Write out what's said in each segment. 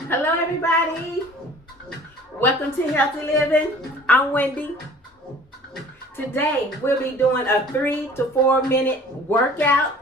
Hello, everybody. Welcome to Healthy Living. I'm Wendy. Today, we'll be doing a 3 to 4 minute workout.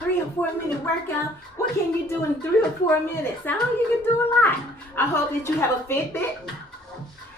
3 or 4 minute workout. What can you do in 3 or 4 minutes? Oh, you can do a lot. I hope that you have a Fitbit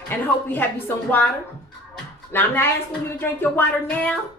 and hope you have you some water. Now, I'm not asking you to drink your water now,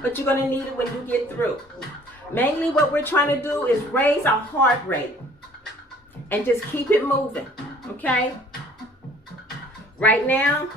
but you're going to need it when you get through. Mainly what we're trying to do is raise our heart rate and just keep it moving, okay? Right now,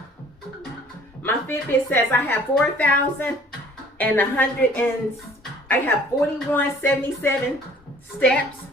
my Fitbit says I have 4177 steps.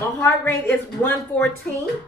My heart rate is 114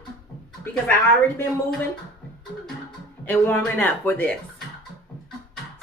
because I've already been moving and warming up for this.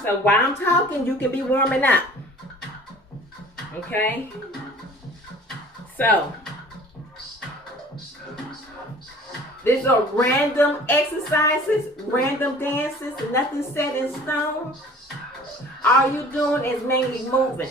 So while I'm talking, you can be warming up, okay? So, these are random exercises, random dances, nothing set in stone. All you're doing is mainly moving.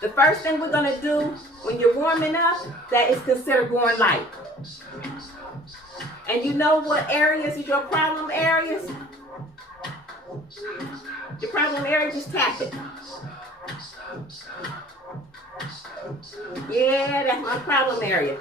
The first thing we're going to do when you're warming up, that is considered going light. And you know what areas is your problem areas? Your problem area, just tap it. Yeah, that's my problem area.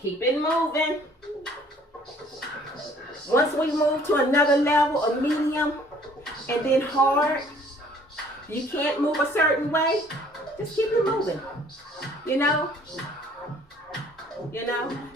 Keep it moving. Once we move to another level of medium and then hard, you can't move a certain way, just keep it moving. You know?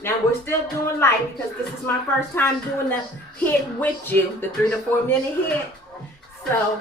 Now we're still doing light because this is my first time doing the hit with you, the 3 to 4 minute hit. So,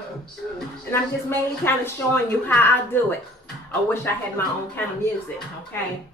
and I'm just mainly kind of showing you how I do it. I wish I had my own kind of music, okay?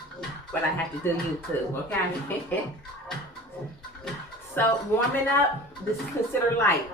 But I have to do YouTube, okay? So, warming up, this is considered light.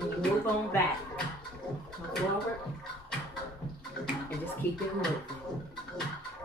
And you move on back. Move forward. And just keep it moving.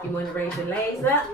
You want to raise your legs up,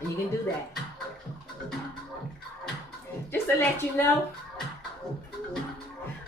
and you can do that. Just to let you know,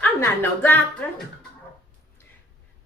I'm not no doctor,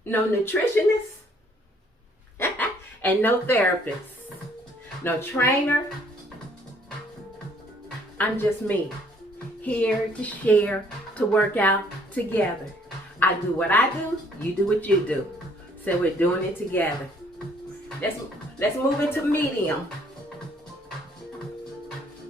no nutritionist, and no therapist, no trainer. I'm just me, here to share, to work out together. I do what I do, you do what you do. So we're doing it together. Let's move into medium.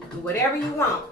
Do whatever you want.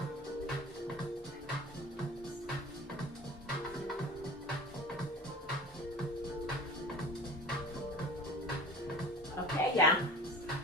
Okay, y'all.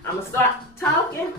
I'm gonna start talking,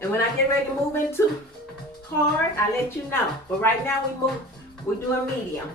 and when I get ready to move into hard, I'll let you know. But right now we're doing medium.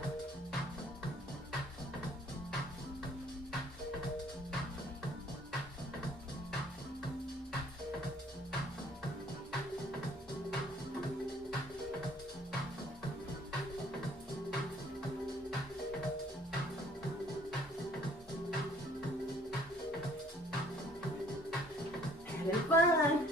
Having fun.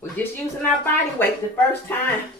We're just using our body weight the first time.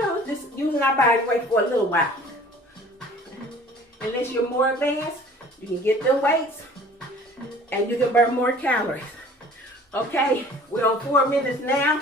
No, just using our body weight for a little while. Unless you're more advanced, you can get them weights and you can burn more calories. Okay, we're on 4 minutes now.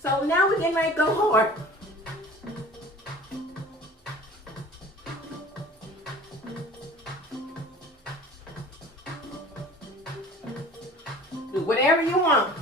So now we're getting ready to go hard. Do whatever you want.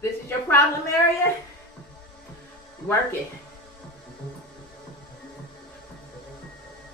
This is your problem area. Work it.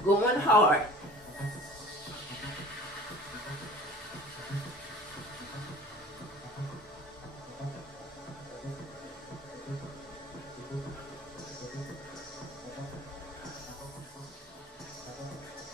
Going hard.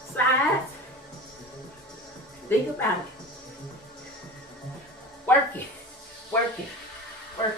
Sides. Think about it. Work it. Work it. work.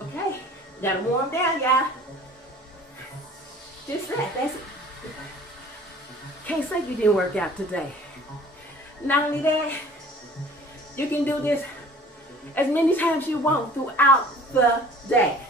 Okay, gotta warm down, y'all. Just that, that's it. Can't say you didn't work out today. Not only that, you can do this as many times you want throughout the day.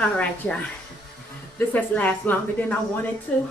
All right, y'all. This has lasted longer than I wanted to.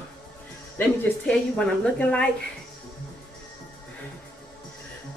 Let me just tell you what I'm looking like.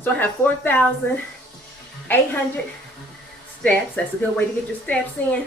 So I have 4,800 steps. That's a good way to get your steps in.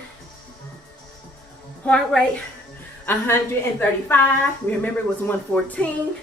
Heart rate, 135. Remember, it was 114.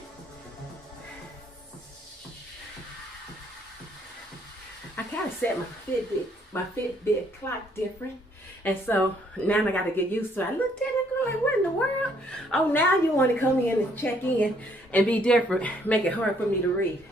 I kind of set my Fitbit clock different. And so now I got to get used to it. I looked at it going like, what in the world? Oh, now you want to come in and check in and be different. Make it hard for me to read.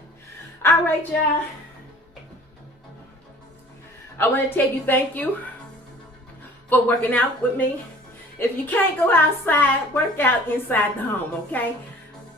All right, y'all. I want to tell you thank you for working out with me. If you can't go outside, work out inside the home, okay?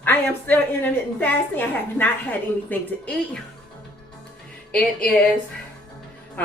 I am still intermittent fasting. I have not had anything to eat. It is...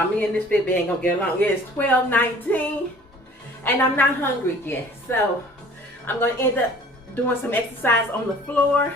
me and this Fitbit ain't gonna get along. It's 12:19 and I'm not hungry yet. So I'm gonna end up doing some exercise on the floor.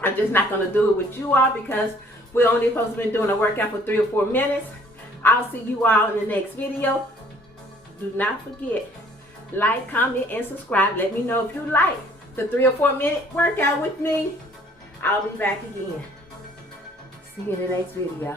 I'm just not gonna do it with you all because we're only supposed to be doing a workout for 3 or 4 minutes. I'll see you all in the next video. Do not forget, like, comment, and subscribe. Let me know if you like the 3 or 4 minute workout with me. I'll be back again. See you in the next video.